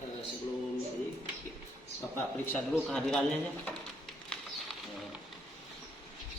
Sebelum ini Bapak periksa dulu kehadirannya ya.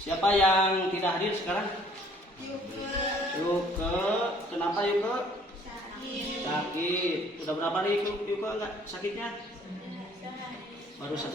Siapa yang tidak hadir sekarang? Yuke. Kenapa Yuke? Sakit. Sudah berapa hari Yuke enggak sakitnya? Baru 1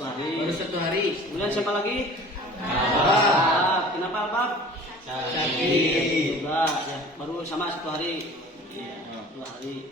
hari. Kemudian siapa lagi? Alpab. Kenapa Alpab? Sakit juga ya. Baru sama 1 hari. 2 hari.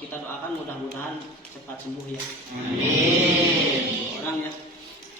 Kita doakan mudah-mudahan cepat sembuh ya. Amin. Orang ya.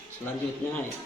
Selanjutnya ya.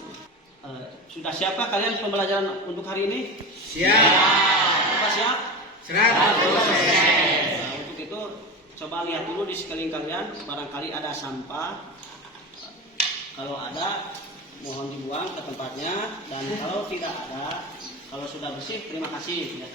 Sudah siapkah kalian pembelajaran untuk hari ini? Siap. Apa siap? 100%. Untuk itu coba lihat dulu di sekeliling kalian, barangkali ada sampah. Kalau ada, mohon dibuang ke tempatnya. Dan kalau tidak ada, kalau sudah bersih, terima kasih ya.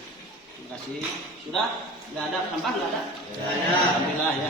Terima kasih. Sudah? Nggak ada sampah? Nggak ada? Alhamdulillah ya.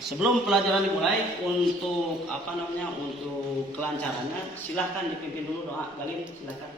Sebelum pelajaran dimulai, untuk untuk kelancarannya, silahkan dipimpin dulu doa. Galin, silahkan.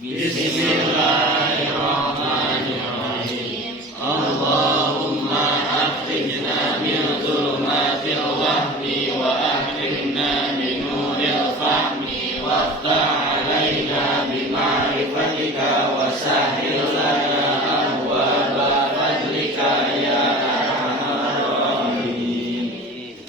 Bismillahirrahmanirrahim. Allahumma akhrijna min dhulumatil wahmi wa akhrijna min nuril fahmi waftah alaina bima'rifatika wa sahhil lana abwaaba fadlika ya arhamar rahimin.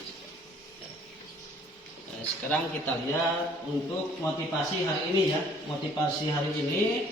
Sekarang kita lihat untuk motivasi hari ini ya. Motivasi hari ini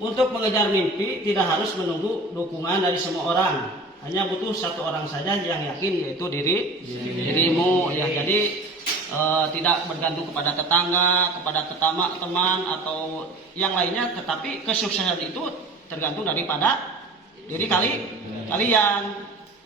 untuk mengejar mimpi tidak harus menunggu dukungan dari semua orang. Hanya butuh 1 orang saja yang yakin, yaitu dirimu ya. Jadi tidak bergantung kepada tetangga, kepada teman atau yang lainnya, tetapi kesuksesan itu tergantung daripada diri kalian.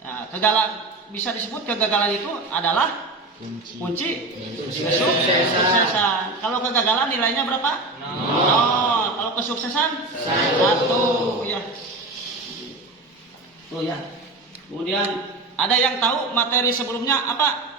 Nah, bisa disebut kegagalan itu adalah kunci kesuksesan. Kalau kegagalan nilainya berapa? 0. Kalau kesuksesan 1 ya. Tuh ya. Kemudian ada yang tahu materi sebelumnya apa?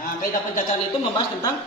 Nah, kaidah pencacahan itu membahas tentang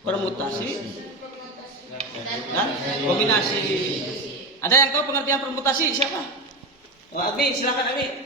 permutasi dan kombinasi. Ada yang tahu pengertian permutasi? Siapa? Abi, silakan Abi.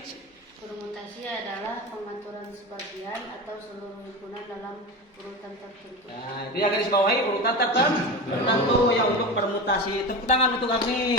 Permutasi adalah pengaturan sebagian atau seluruh himpunan dalam urutan tertentu. Nah, itu yang garis bawahi urutan tertentu ya untuk permutasi. Tepuk tangan untuk Agni.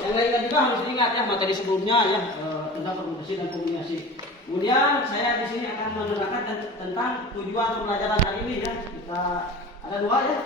Yang lainnya juga harus diingat ya materi sebelumnya ya tentang permutasi dan kombinasi. Kemudian saya di sini akan menerangkan tentang tujuan pembelajaran hari ini ya. Kita ada 2 ya.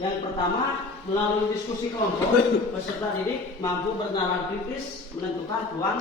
Yang pertama, melalui diskusi kelompok, peserta didik mampu bernalar kritis menentukan peluang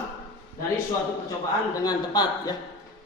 dari suatu percobaan dengan tepat ya.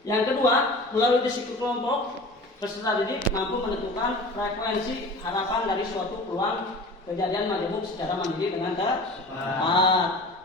Yang kedua, melalui diskusi kelompok, peserta didik mampu menentukan frekuensi harapan dari suatu peluang kejadian majemuk secara mandiri dengan tepat.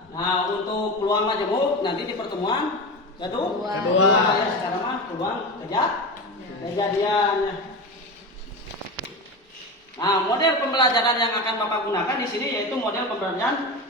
Nah, untuk peluang majemuk nanti di pertemuan kedua ya, sekarang peluang kejadian. Nah, model pembelajaran yang akan Bapak gunakan di sini yaitu model pembelajaran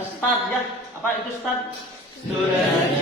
START ya. Apa itu START? Student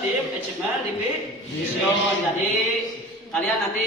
Team Achievement Division. Jadi kalian nanti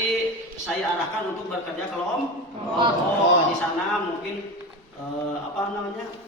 saya arahkan untuk bekerja kelompok. Di sana mungkin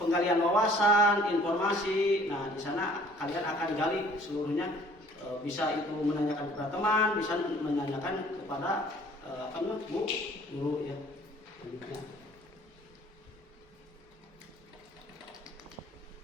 penggalian wawasan, informasi. Nah, di sana kalian akan gali seluruhnya. Bisa itu menanyakan kepada teman, bisa menanyakan kepada guru ya.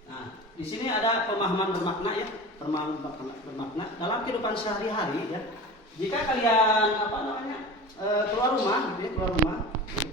Nah, di sini ada pemahaman bermakna ya, pemahaman bermakna dalam kehidupan sehari-hari ya. Jika kalian keluar rumah, ini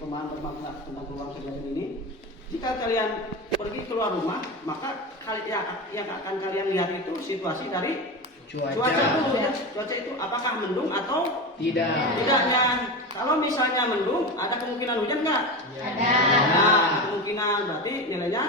pemahaman bermakna tentang peluang kejadian ini. Jika kalian pergi keluar rumah, maka yang akan kalian lihat itu situasi dari cuaca dulu ya. Cuaca itu apakah mendung atau tidaknya. Kalau misalnya mendung, ada kemungkinan hujan nggak? Ada. Nah, kemungkinan berarti nilainya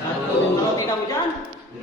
1. Kalau tidak hujan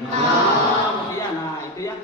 0. Ya, nah itu ya.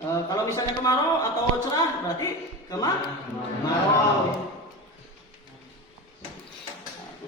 Kalau misalnya kemarau atau cerah berarti kemarau.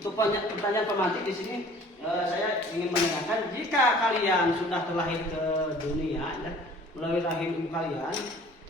Untuk pertanyaan pemantik di sini, saya ingin menanyakan, jika kalian sudah terlahir ke dunia ya, melalui rahim ibu kalian,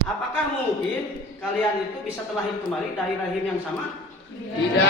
apakah mungkin kalian itu bisa terlahir kembali dari rahim yang sama? Tidak.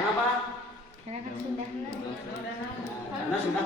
Kenapa? Karena kan sudah Karena sudah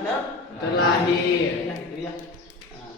Terlahir. Ya, itu ya. Nah,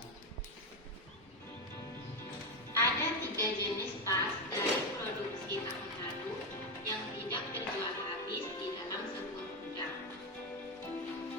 Ada 3 jenis tas dari produksi tahun lalu yang tidak terjual habis di dalam sebuah gudang.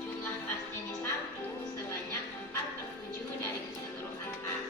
Jumlah tas jenis 1 sebanyak 4/7 dari keseluruhan tas.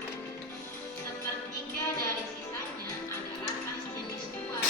1/3 dari sisanya adalah tas jenis 2.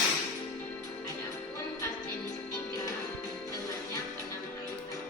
Adapun tas jenis 3 sebanyak 6 item.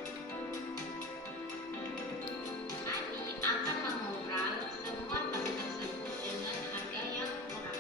Kami akan mengobrol semua tas tersebut dengan harga yang murah.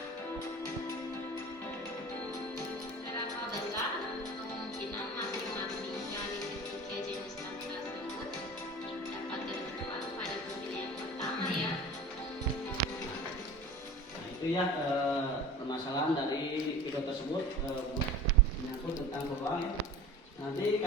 Berapa besar kemungkinan masing-masing dari ketiga jenis tas tersebut dapat terjual pada pembelian pertama ya? Nah, itu ya permasalahan dari video tersebut menyangkut tentang peluang ya. Nanti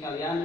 kalian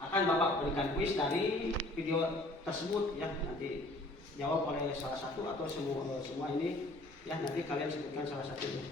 akan Bapak berikan kuis dari video tersebut ya. Nanti jawab oleh salah satu atau semua ini ya, nanti kalian sebutkan salah satunya.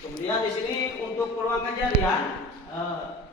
Kemudian di sini untuk peluang kejadian,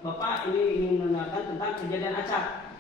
Bapak ini ingin menanyakan tentang kejadian acak.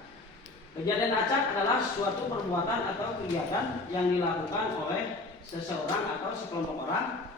Kejadian acak adalah suatu perbuatan atau kegiatan yang dilakukan oleh seseorang atau sekelompok orang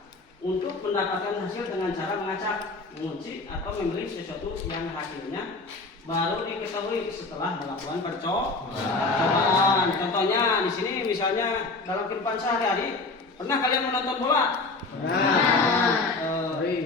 untuk mendapatkan hasil dengan cara mengacak, mengunci, atau membeli sesuatu yang hasilnya baru diketahui setelah melakukan percobaan. Contohnya di sini misalnya dalam kehidupan sehari-hari, pernah kalian menonton bola?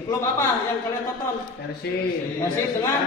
Klub apa yang kalian tonton? Persib dengan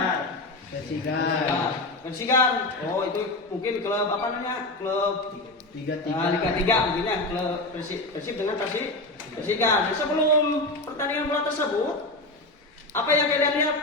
Persigar. Oh, itu mungkin klub apa namanya? Klub Liga 3 mungkin ya, klub Persib dengan Persigar. Sebelum pertandingan bola tersebut, apa yang kalian lihat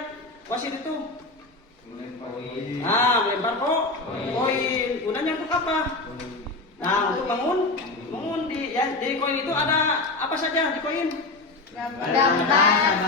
wasit itu? Melempar koin. Gunanya untuk apa? Nah, untuk bangun di koin itu ada apa saja di koin? gambar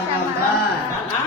sama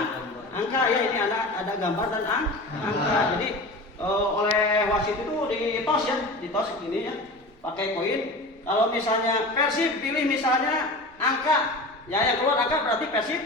Angka ya, ini ada gambar dan angka. Jadi oleh wasit itu ditos ini ya, pakai koin. Kalau misalnya Persib pilih misalnya angka, ya yang keluar angka berarti Persib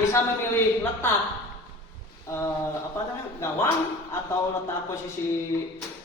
bisa memilih letak gawang atau letak posisi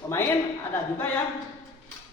pemain. Ada juga yang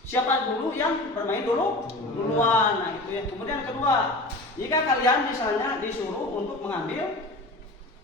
siapa dulu yang bermain duluan. Nah itu ya. Kemudian kedua, jika kalian misalnya disuruh untuk mengambil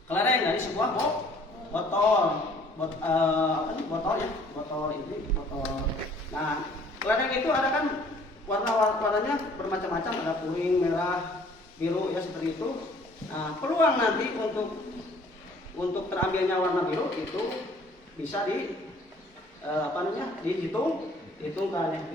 kelereng dari sebuah botol ini. Nah kelereng itu ada kan warnanya bermacam-macam, ada kuning, merah, biru ya seperti itu. Nah peluang nanti untuk terambilnya warna biru itu bisa dihitungkan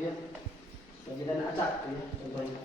ya, kejadian acak ya, contohnya.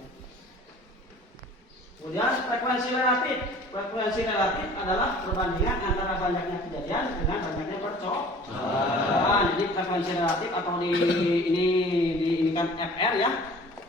Kemudian frekuensi relatif. Frekuensi relatif adalah perbandingan antara banyaknya kejadian dengan banyaknya percobaan. Jadi frekuensi relatif atau ini kan FR ya.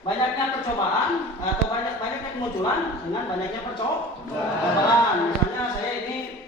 Banyaknya percobaan atau banyaknya kemunculan dengan banyaknya percobaan. Misalnya saya ini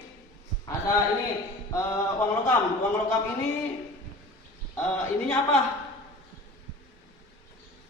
ada uang logam. Uang logam ini ininya apa?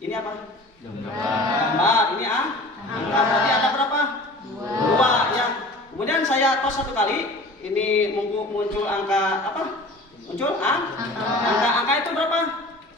Ini apa? Gambar. Ini angka. Berarti ada berapa? 2 ya. Kemudian saya tos 1 kali. Ini muncul angka apa? Muncul angka itu berapa?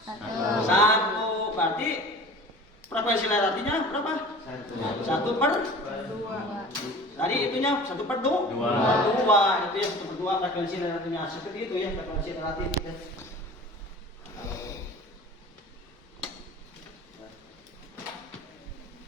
1. Berarti frekuensi relatifnya berapa? 1/2. Tadi itunya 1/2. Itu ya 1/2 frekuensi relatifnya. Seperti itu ya frekuensi relatif. Ya.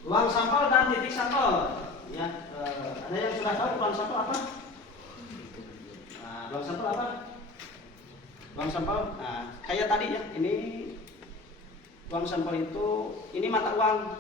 Ruang sampel dan titik sampel. Ya, ada yang sudah tahu ruang sampel apa? Ruang sampel apa? Ruang sampel, kayak tadi ya. Ini ruang sampel itu, ini mata uang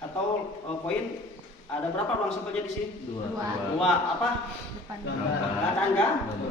atau koin. Ada berapa ruang sampelnya di sini? 2. Apa?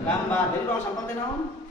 Gambar. Jadi ruang sampel itu naon?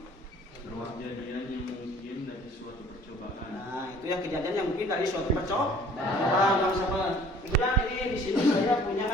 Ruang jadian yang mungkin dari suatu percobaan. Nah, itu ya kejadian yang mungkin dari suatu percobaan buang sampah. Kemudian ini di sini saya punya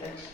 teks.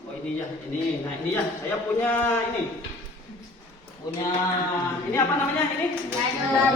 Oh ini ya, ini. Nah ini ya, saya punya ini. Ini apa namanya ini?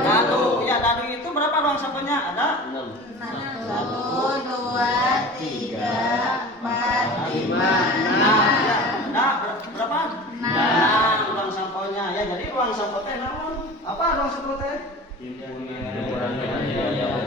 Dadu. Ya, dadu itu berapa ruang sampahnya? Ada 1, 2, 3, 4, 5, 6. ya, ada berapa? 6 ruang sampahnya. Ya, jadi ruang sampah teh naon? Apa ruang sampah teh? Hiburan kejadian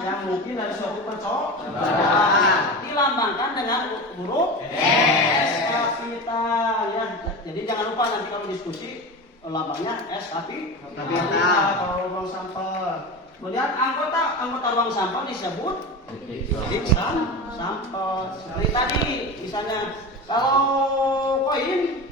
yang mungkin dari suatu percobaan dilambangkan dengan huruf S kapital ya. Jadi jangan lupa nanti kalau diskusi lambangnya S kapital kalau ruang sampah. Kemudian anggota ruang sampah disebut titik sampah. Seperti tadi misalnya kalau koin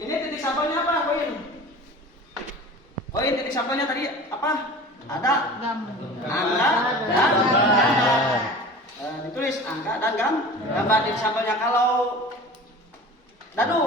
ini titik sampahnya apa koin? Koin titik sampahnya tadi apa? Ada angka dan gambar. Ditulis angka dan gambar titik sampahnya. Kalau dadu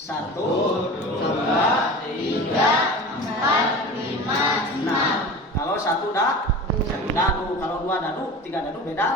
1, 2, 3, 4, 5, 6. Kalau satu dadu, kalau 2 dadu, 3 dadu beda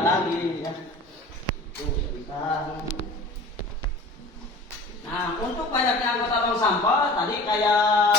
lagi ya. Itu sebentar. Nah, untuk banyaknya anggota ruang sampah tadi kayak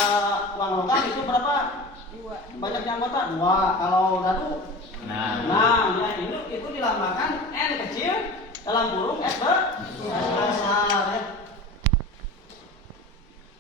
uang logam itu berapa? 2. Banyaknya anggota 2. Kalau dadu 6. Ya, itu dilambangkan N kecil dalam kurung S besar ya.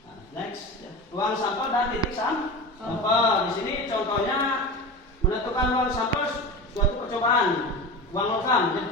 Nah, next ya. Ruang sampah dan titik sampah. Di sini contohnya menentukan ruang sampah suatu percobaan uang logam ya.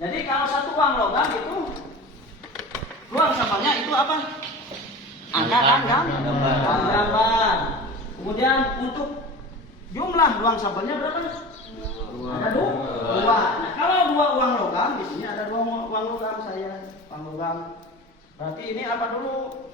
Jadi kalau satu uang logam itu ruang sampahnya itu apa? Angka dan gambar. Kemudian untuk jumlah ruang sampahnya berapa? Ada 2. Nah, kalau 2 uang logam di sini ada 2 uang logam uang logam. Berarti ini apa dulu?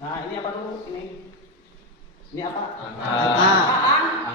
Nah, ini apa dulu ini? Ini apa?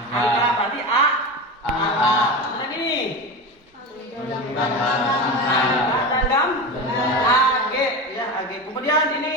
Angka berarti A. Kemudian ini dan AG ya, AG. Kemudian ini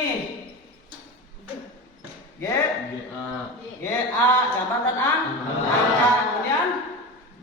GA gambar dan angka. Kemudian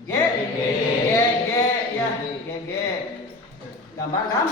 GG ya, GG gambar kan?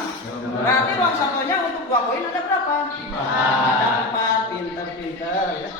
Berarti ruang sampahnya untuk 2 koin ada berapa? Ada 4. Pinter ya.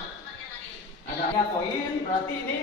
Ada koin berarti ini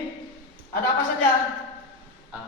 ada apa saja? A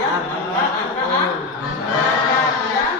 ya, angka kemudian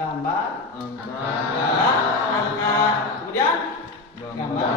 gambar, angka, kemudian gambar,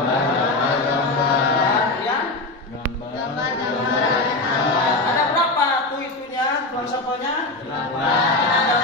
ada berapa tuh itunya ruang sampahnya? Ada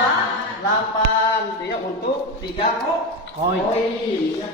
8 ya untuk 3 koin. Ya.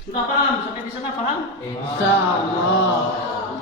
Sudah paham sampai di sana paham? Insyaallah.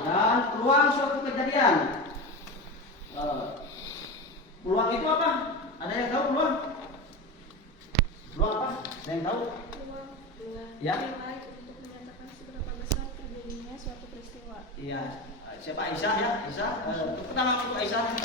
Dan peluang suatu kejadian. Peluang itu apa? Ada yang tahu peluang? Peluang apa? Ada yang tahu? Ya. Untuk menyatakan seberapa besar terjadinya suatu peristiwa. Iya. Siapa Aisyah ya? Aisyah. Tepuk tangan untuk Aisyah.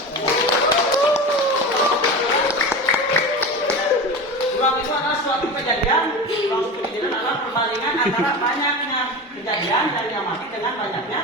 Peluang itu adalah suatu kejadian. Peluang suatu kejadian adalah perbandingan antara banyaknya kejadian yang diamati dengan banyaknya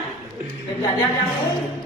kejadian yang mungkin.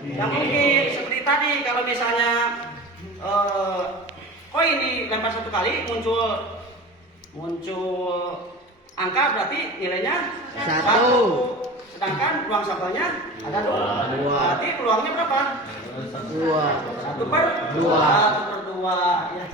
Seperti tadi kalau misalnya koin dilempar 1 kali muncul angka berarti nilainya 1. Sedangkan ruang sampahnya ada 2. Berarti peluangnya berapa? 1/2 ya.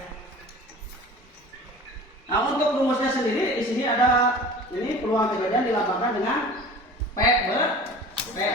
Nah, untuk rumusnya sendiri di sini ada ini peluang kejadian dilambangkan dengan P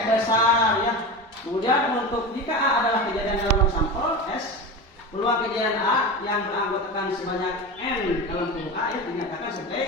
besar ya. Kemudian untuk jika A adalah kejadian dalam ruang sampel S, peluang kejadian A yang beranggotakan sebanyak N dalam kurung A ya, dinyatakan sebagai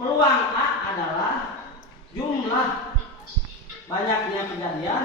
peluang A adalah jumlah banyaknya kejadian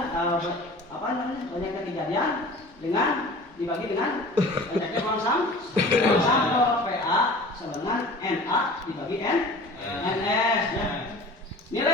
banyaknya kejadian dengan dibagi dengan banyaknya ruang sampel PA sama dengan NA dibagi NS ya. Nilai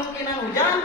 kemungkinan hujan.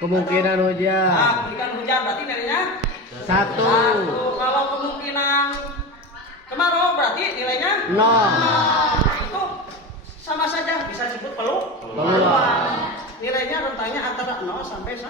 Kemungkinan hujan. Nah, kemungkinan hujan berarti nilainya 1. Kalau kemungkinan kemarau berarti nilainya 0. Itu sama saja bisa disebut peluang. Nilainya rentangnya antara 0 sampai 1.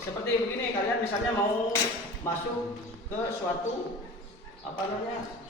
Seperti begini, kalian misalnya mau masuk ke suatu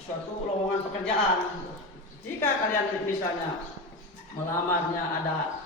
suatu lowongan pekerjaan. Jika kalian misalnya melamarnya ada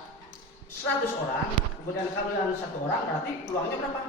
100 orang, kemudian kalian 1 orang, berarti peluangnya berapa?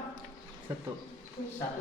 1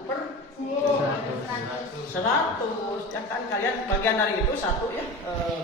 per 100. Ya kan, kalian bagian dari itu 1 ya,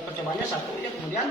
percobaannya 1 ya, kemudian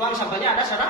ruang sampelnya ada 100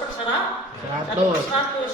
per 100.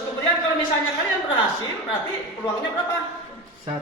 Kemudian kalau misalnya kalian berhasil, berarti peluangnya berapa? 1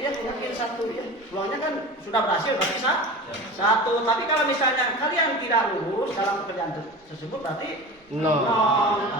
ya, mungkin 1 ya. Peluangnya kan sudah berhasil berarti 1. Tapi kalau misalnya kalian tidak lulus dalam pekerjaan tersebut berarti 0.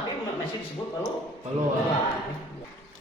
Tapi masih disebut peluang.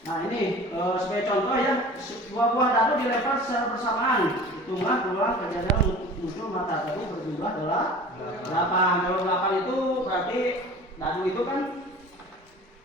Nah ini sebagai contoh ya, buah dadu dilempar secara bersamaan. Hitunglah peluang kejadian muncul mata dadu berjumlah 8. Kalau 8 itu berarti dadu itu kan,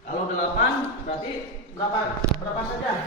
kalau 8 berarti berapa saja?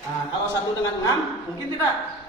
Nah, kalau 1 dengan 6 mungkin tidak?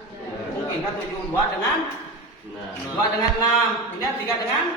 Mungkin kan 7. 2 dengan 6. Kemudian 3 dengan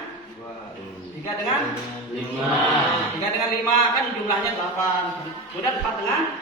5 kan jumlahnya 8. Kemudian 4 dengan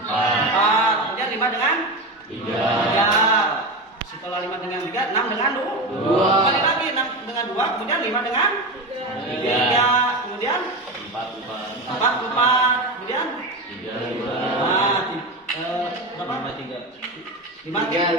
4. Kemudian 5 dengan 3. Setelah 5 dengan 3, 6 dengan 2. Kembali lagi 6 dengan 2, kemudian 5 dengan 3. Kemudian 4, kemudian 5. Berapa? 5 ya,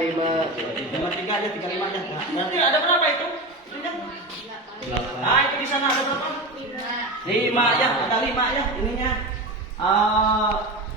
35 ya. Berarti ada berapa itu? Nah, itu di sana ada berapa? 5 ya, ada 5 ya ininya.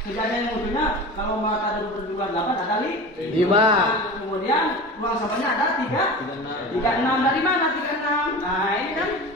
Kejadian yang munculnya kalau mata ada berjumlah 8 ada 5. Kemudian ruang sampelnya ada 36. Dari mana 36? Nah, ini kan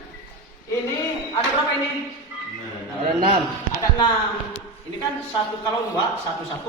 ini ada berapa ini? Ada 6. Ada 6. Ini kan 1 kalau 2, 1 1,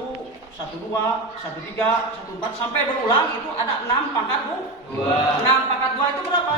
1 2, 1 3, 1 4 sampai berulang itu ada 6 pangkat 2. 6 pangkat 2 itu berapa?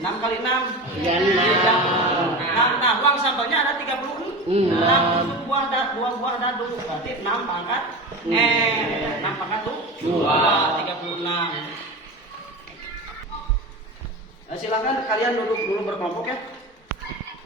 6 kali 6 Nah, ruang sampelnya ada 36. 6 buah dadu berarti 6 pangkat 6 pangkat 2 36. Silakan kalian duduk dulu berkelompok ya.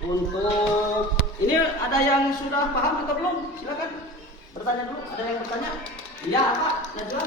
Untuk ini ada yang sudah paham atau belum? Silakan bertanya dulu. Ada yang bertanya? Iya, apa? Najwa?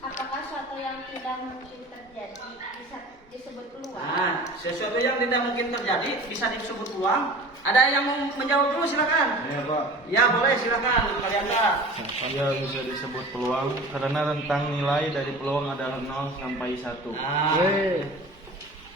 Apakah suatu yang tidak mungkin terjadi bisa disebut peluang? Nah, sesuatu yang tidak mungkin terjadi bisa disebut peluang. Ada yang mau menjawab dulu, silakan. Ya Pak. Ya boleh, silakan. Kalian Pak. Ya bisa disebut peluang karena rentang nilai dari peluang adalah 0 sampai 1.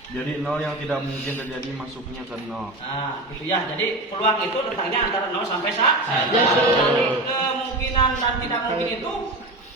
Jadi 0 yang tidak mungkin terjadi masuknya ke 0. Nah, itu ya. Jadi peluang itu rentangnya antara 0 sampai 1. Jadi kemungkinan dan tidak mungkin itu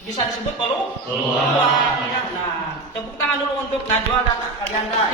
bisa disebut peluang. Ya. Nah, tepuk tangan dulu untuk Najwa dan kalian Pak.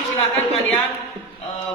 Silakan kalian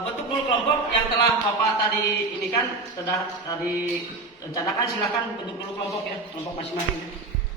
bentuk dulu kelompok yang telah Bapak tadi ini kan sudah tadi rencanakan. Silakan bentuk dulu kelompok ya, kelompok masing-masing.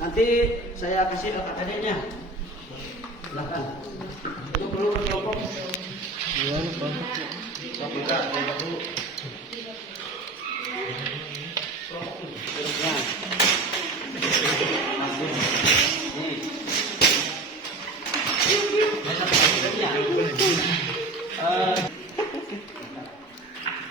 Nanti saya kasih LKPD-nya. Silakan bentuk dulu kelompok. Kelompok dulu. Ya.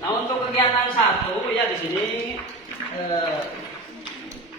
Nah, untuk kegiatan 1 ya di sini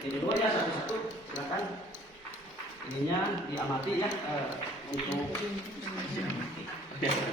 ini dulu ya satu-satu, silakan ininya diamati ya, untuk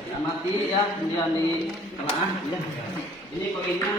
diamati ya, kemudian ditelaah ya. Ini koinnya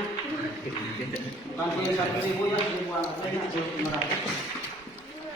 bukan koin 1.000 ya, 1.000 anaknya 1.500.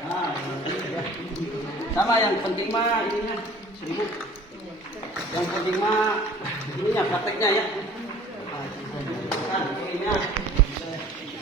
Nah, ya. Sama yang penting mah ininya 1.000. Yang penting mah ininya prakteknya ya.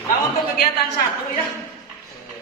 Nah, untuk kegiatan 1 ya,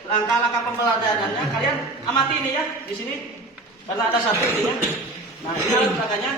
langkah-langkah pembelajarannya kalian amati ini ya di sini karena ada 1 ini ya. Nah, ini langkahnya.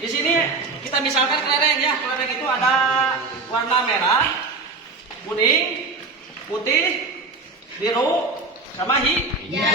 Di sini kita misalkan kelereng ya, kelereng itu ada warna merah, kuning, putih, biru, sama hijau. Ya,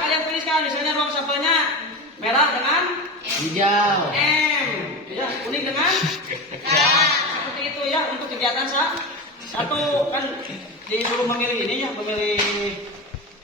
kalian tuliskan misalnya ruang sampelnya merah dengan Hijau. M, ya, kuning dengan K. Seperti itu ya untuk kegiatan satu kan disuruh memilih ini ya, memilih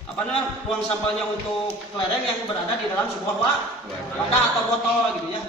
apa namanya ruang sampelnya untuk kelereng yang berada di dalam sebuah wadah atau botol gitu ya.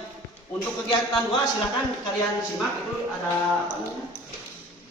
Untuk kegiatan 2 silakan kalian simak, itu ada apa namanya?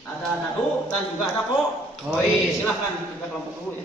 Ada dadu dan juga ada koin. Silakan kita kelompok dulu ya.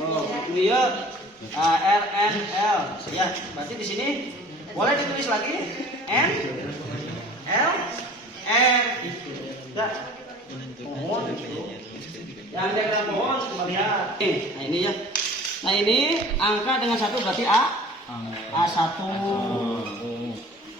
Oh, ini ya R N L. Ya, berarti di sini boleh ditulis lagi N L N. Ya. Pohon. Yang diagram pohon coba lihat. Nah ini ya. Nah ini angka dengan 1 berarti A1.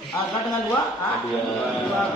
Angka dengan 2 A2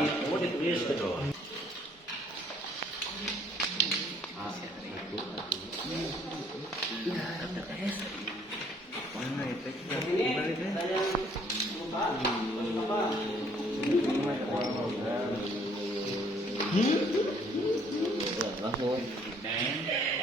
gitu ditulis gitu. Ini saya lupa.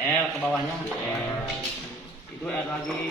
L ke bawahnya itu R lagi.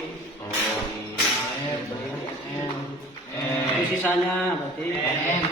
Itu sisanya berarti N.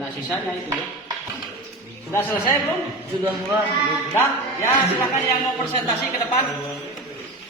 Nah sisanya itu ya. Sudah selesai belum? Sudah. Ya silakan yang mau presentasi ke depan.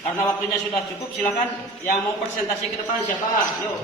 Karena waktunya sudah cukup, silakan yang mau presentasi ke depan siapa? Yuk.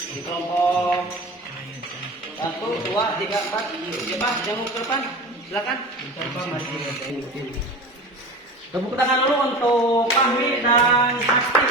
Di kelompok 1, 2, 3, 4. Siapa yang mau ke depan? Silakan. Tepuk tangan dulu untuk Fahmi dan Asti.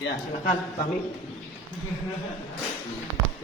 Ya, silakan Fahmi.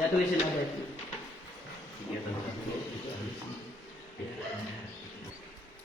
Ya tulisin aja.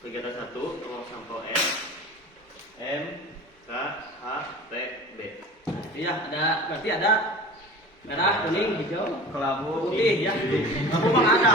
Kegiatan 1 ruang sampel M K H T B. Iya, berarti ada merah, kuning, hijau, kelabu, putih ya. Kelabu mah ada.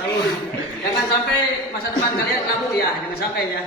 Lalu jangan sampai masa depan kalian kelabu ya, jangan sampai ya.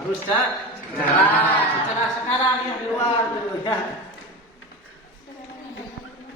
Harus secara sekarang ya di luar tuh ya.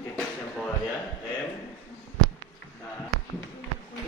Titik sampelnya M K.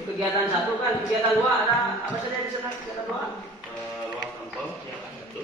Kegiatan 1 kan, kegiatan 2 ada apa saja di sana? Kegiatan 2? Ruang sampel yang A1,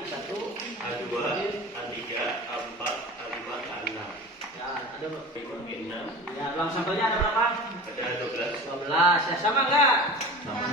A1, A2, A3, A4, A5, A6. ya ada B6 ya, ruang sampelnya ada berapa? ada 12. 12 ya, sama enggak? Sama.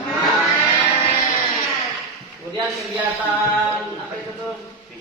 Kemudian kegiatan apa itu tuh?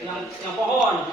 Yang pohon,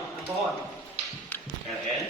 RN,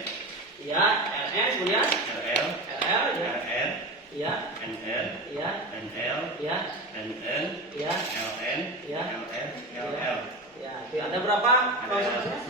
ya, RN, kemudian RL, RL, ya, RN, ya, NL, ya, NL, ya, NN, ya, LN, ya, LN, LL. ya. Itu ada berapa? Ada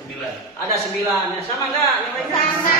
9. Ada 9. Ya, sama enggak? Yang lainnya? Sama.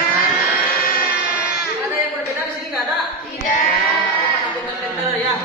Ada yang berbeda di sini enggak ada? Tidak. Pinter-pinter ya.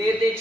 Titik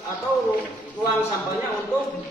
atau ruang sampelnya untuk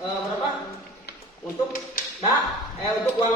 berapa? Untuk untuk uang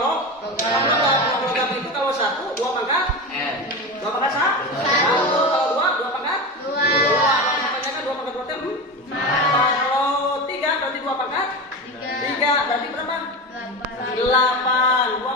logam itu kalau 1 2 pangkat 2 pangkat 1 kalau 2 pangkat 2 sampelnya kan 2 pangkat 2 kalau 3 berarti 2 pangkat 3 berarti berapa? 8 2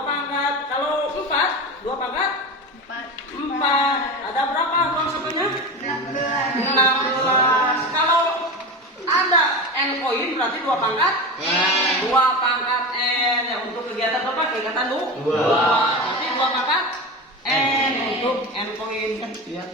pangkat kalau 4 2 pangkat 4 ada berapa ruang sampelnya? 16 kalau ada N koin berarti 2 pangkat 2 pangkat N ya, untuk kegiatan berapa? Kegiatan 2 berarti 2 pangkat N untuk N koin kan ya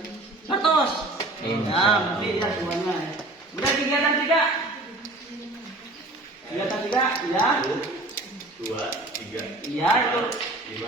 100 ya berarti ya semuanya ya. Udah kegiatan 3 ya 2, 3, iya itu 5,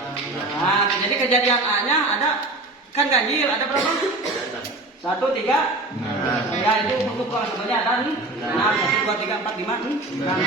nah jadi kejadian A nya ada kan ganjil ada berapa? 1, 3 ya itu untuk ruang sampelnya ada 6 1, 2, 3, 4, 5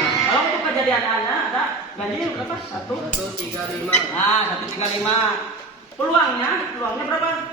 kalau untuk kejadian A nya ada ganjil berapa? 1, 3, 5 nah 1, 3, 5 peluangnya berapa?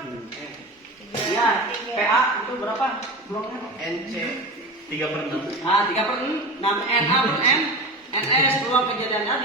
Ya PA itu berapa peluangnya? NC 3/6. Nah 3/6 NA per N NS peluang kejadian A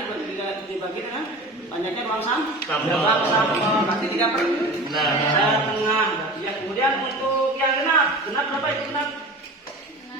dibagi dengan banyaknya ruang sampel berarti 3/6 Nah, tengah ya. Kemudian untuk yang genap Genap berapa itu genap?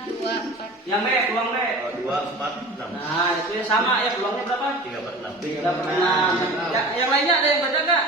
2, 4. Yang B, peluang B. 2, 4, 6. Nah, itu yang sama ya, peluangnya berapa? 3, 4, 6. 3, 4, 6. Yang lainnya ada yang beda nggak?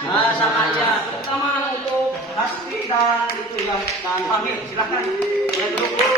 Nah, sama aja. Terutama untuk Hasti dan itu ya, dan Fahmi, silakan. Boleh duduk.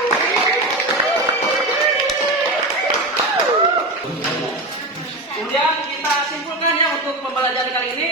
Kemudian kita simpulkan ya untuk pembelajaran kali ini.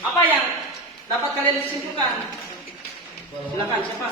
Apa yang dapat kalian simpulkan? Silakan, siapa?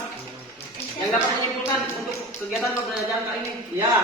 Yang dapat menyimpulkan untuk kegiatan pembelajaran kali ini? Ya,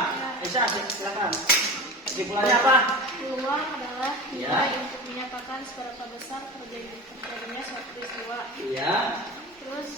Esa, silakan. Kesimpulannya apa? Peluang adalah Ya. nilai untuk menyatakan seberapa besar terjadinya suatu peristiwa. Iya, Terus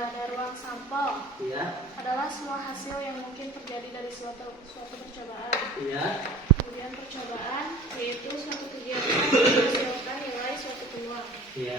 ada ruang sampel iya, adalah semua hasil yang mungkin terjadi dari suatu percobaan. iya, Kemudian percobaan yaitu suatu kegiatan yang menghasilkan nilai suatu peluang. iya.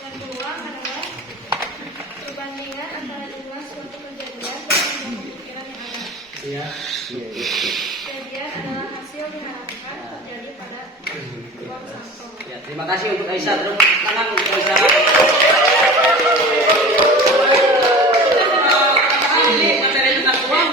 Dan peluang adalah perbandingan antara jumlah suatu kejadian dan jumlah kemungkinan yang ada. Iya. Kejadian adalah hasil diharapkan terjadi pada ruang sampel. Ya, terima kasih untuk Aisyah. Terus tangan untuk Aisyah. Ini materi tentang uang.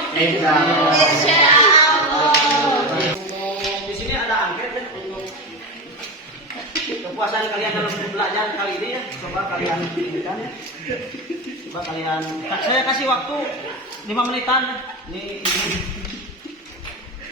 Di sini ada angket ya, untuk kepuasan kalian dalam belajar kali ini ya. Coba kalian pilihkan ya. Coba kalian. Saya kasih waktu 5 menitan. Ini.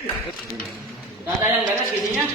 Tidak ada yang beres giginya?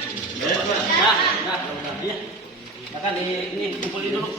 Nah, ya. Silakan ini kumpulin dulu.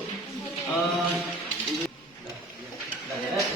Beres.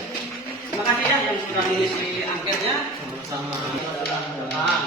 Terima kasih ya yang sudah mengisi angketnya. Nah,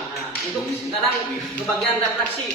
untuk sekarang ke bagian refleksi.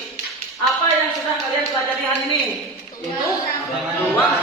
Apa yang sudah kalian pelajari hari ini? Itu peluang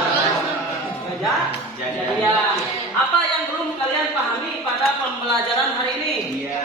kejadian. Apa yang belum kalian pahami pada pembelajaran hari ini? Iya,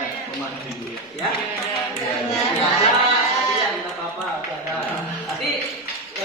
Ya. Tidak apa-apa, Tapi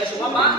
semua Pak.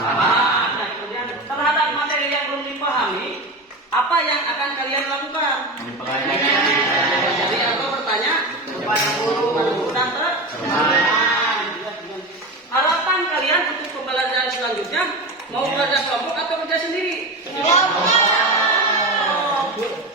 Nah, kemudian terhadap materi yang belum dipahami, apa yang akan kalian lakukan? Jadi aku bertanya kepada guru dan harapan kalian untuk pembelajaran selanjutnya mau belajar kelompok atau kerja sendiri?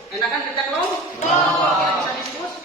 Enakan kerja kelompok? Kita bisa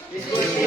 diskusi.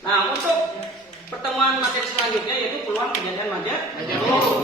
Nah, untuk pertemuan materi selanjutnya yaitu peluang kejadian macet.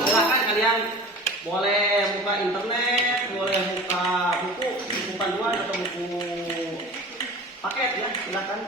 Silakan kalian boleh buka internet, boleh buka buku panduan atau buku paket ya, silakan.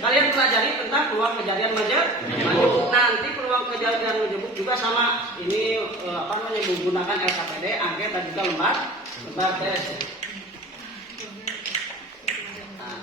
Kalian pelajari tentang peluang kejadian macet. Nanti peluang kejadian menyebut juga sama ini menggunakan LKPD, angket dan juga lembar tes. Nah,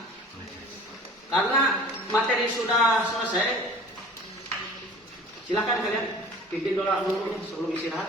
karena materi sudah selesai, silakan kalian pimpin doa dulu sebelum istirahat.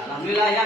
Alhamdulillah ya,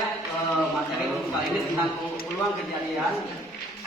materi untuk kali ini tentang peluang kejadian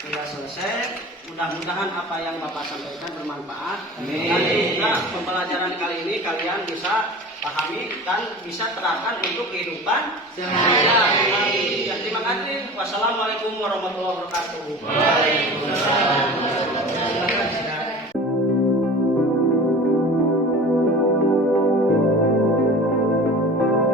sudah selesai. Mudah-mudahan apa yang Bapak sampaikan bermanfaat. Nanti juga pembelajaran kali ini kalian bisa pahami dan bisa terapkan untuk kehidupan sehari-hari. Ya, terima kasih. Wassalamualaikum warahmatullahi wabarakatuh. Waalaikumsalam.